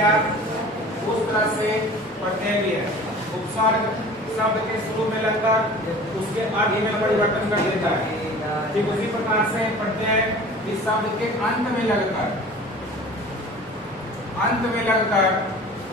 गया उस तरह से प्रत्यय भी है। उपसर्ग शब्द के शुरू में लगकर उसके अर्थ में परिवर्तन कर देता है। ठीक उसी प्रकार से प्रत्यय इस शब्द के अंत में लगकर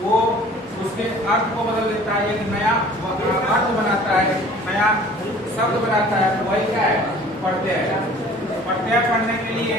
वो उसके अर्थ को बदल देता है, एक नया अर्थ बनाता है, नया शब्द बनाता है। वही क्या है? प्रत्यय। प्रत्यय पढ़ने के लिए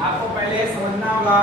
आपको पहले समझना होगा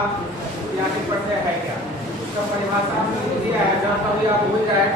कि आखिर प्रत्यय है क्या। उसका परिभाषा हमने दिया है, जब कभी आप भूल जाए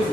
इस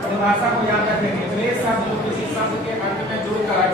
परिभाषा को याद रखेंगे। तो ये शब्द किसी शब्द के अर्थ में जुड़कर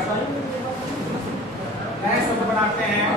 नए शब्द बनाते हैं,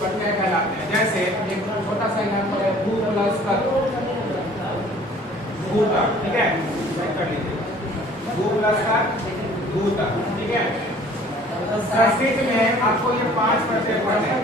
प्रत्यय कहलाते हैं। जैसे एक छोटा सा एग्जाम्पल है भू प्लस कर, भूता। ठीक है, कर लीजिए भू प्लस कर भूता। ठीक है, संस्कृत में आपको ये 5 प्रत्यय पढ़ने हैं।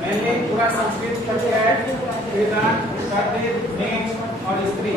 पहले पूरा संस्कृत प्रत्यय है, वेदांत, कर्तव्य, नीच और स्त्री।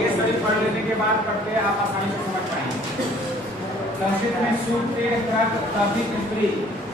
ये सभी पढ़ लेने के बाद प्रत्यय आप आसानी से समझ पाएंगे। संस्कृत में सूक्त, तभी स्त्री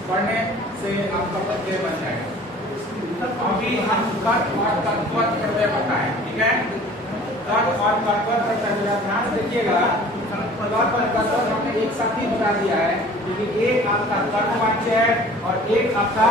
पढ़ने से आपका प्रत्यय बन जाएगा। अभी हम कर्त और कर्तव्य प्रत्यय बताएं। ठीक है, कर्त और कर्तव्य प्रत्यय ध्यान से देखिएगा। हमने एक साथ ही बता दिया है, क्योंकि एक आपका कर्तवाच्य है और एक आपका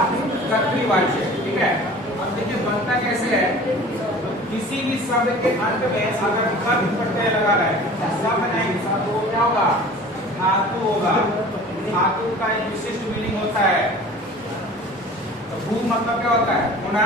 कर्तृवाच्य है। ठीक है, अब देखिए बनता कैसे है। किसी भी शब्द के अंत में अगर कर्त प्रत्यय लगा रहे हैं, शब्द नहीं, शब्द वो क्या होगा? धातु होगा। धातु का एक विशिष्ट मीनिंग होता है। तो भू मतलब क्या होता है? होना।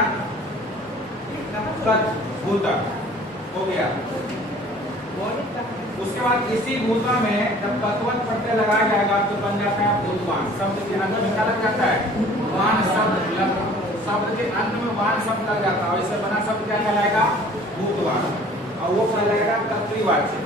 भूता हो गया। उसके बाद इसी भूता में जब तत्वत प्रत्यय लगाया जाएगा तो बन जाता है भूतवान। शब्द के अंत में क्या लग जाता है? वान शब्द। शब्द के अंत में वान शब्द लग जाता है और इससे बना शब्द क्या कहलाएगा? भूतवान। और वो कहलाएगा कर्तृवाच्य।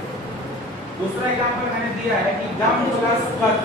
दूसरा एग्जाम्पल मैंने दिया है कि गम प्लस कत।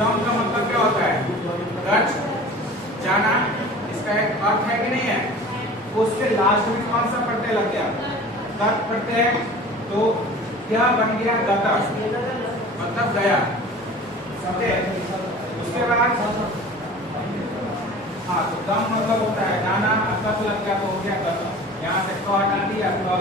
गम का मतलब क्या होता है? गच, जाना। इसका एक अर्थ है कि नहीं है? उसके लास्ट में कौन सा प्रत्यय लग गया? कत प्रत्यय। तो क्या बन गया? गता, मतलब गया। समझे? उसके बाद हाँ, तो गम मतलब होता है जाना, कत लग गया तो हो गया गता। यहाँ से क हटा दिया तो लगा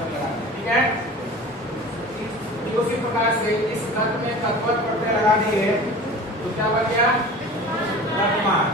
दिया। ठीक है, उसी प्रकार से इस गत में तत्वत प्रत्यय लगा दिए तो क्या बन गया? वर्तमान।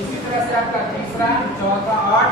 इसी तरह से आपका तीसरा, चौथा और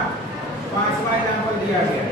5वां एग्जाम्पल दिया गया।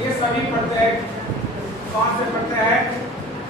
ये सभी प्रत्यय कौन से प्रत्यय है?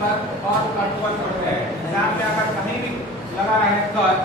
कर्त और कर्तव्य प्रत्यय। एग्जाम में अगर कहीं भी लगा है कर्त,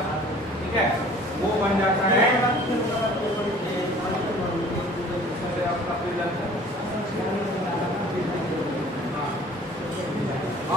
ठीक है, वो बन जाता है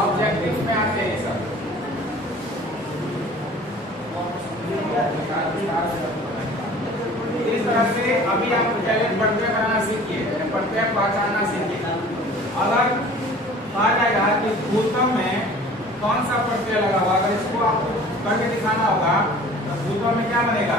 ऑब्जेक्टिव में आते हैं सब। इस तरह से अभी आप पहले प्रत्यय बनाना सीखिए, प्रत्यय पहचानना सीखिए। अगर कहा जाएगा कि भूतम में कौन सा प्रत्यय लगा हुआ, अगर इसको आपको करके दिखाना होगा तो भूतम में क्या बनेगा?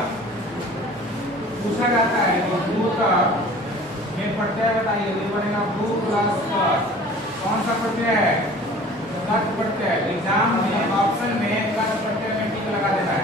पूछा जाता है कि भूतम में प्रत्यय बताइए, तो बनेगा भू प्लस कौन सा प्रत्यय है? कर्त प्रत्यय। एग्जाम में ऑप्शन में कर्त प्रत्यय में टिक लगा देना है।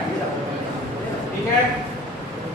ठीक है,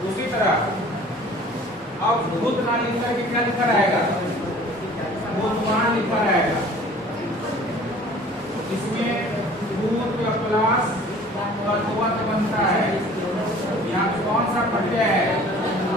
उसी तरह अब भूत ना लिख करके क्या लिखा रहेगा? भूतवान लिखा रहेगा। इसमें भूत प्लस कर्तव्य बनता है। यहाँ पे कौन सा प्रत्यय है?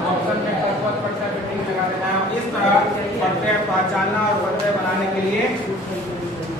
ऑप्शन में कर्तव्य प्रत्यय पे टिक लगा देना है। इस तरह प्रत्यय पहचानना और प्रत्यय बनाने के लिए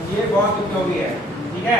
ये बहुत उपयोगी है। ठीक है,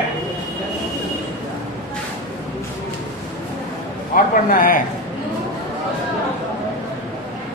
और पढ़ना है।